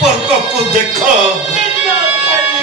संपर्क को देख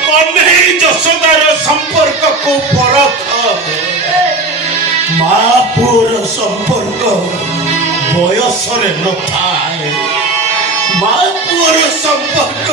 कन्हई जशोदार संपर्क को परख माँ पुअर संपर्क बयस न थाए माँ पुअर संपर्क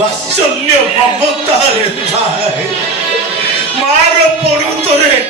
वात्सल्य ममतार थाए मार पणतरे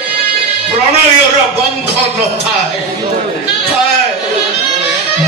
प्रणयर बंध न थाए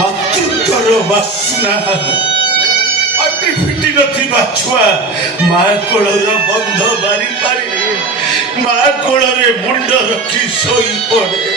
मातृत्वर बास्ना अति फिटी नथिबा छुआ माँ कोलर बंध बारी पारे माँ कोलरे मुंड रखी सोई पड़े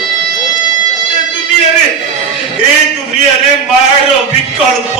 ए दुनिया रे मार विकल्प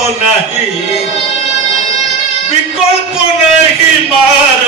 नहीं मार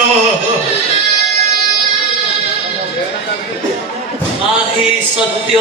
माँ ही सत्य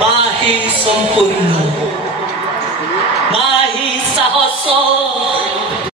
माँ ही संपूर्ण माँ ही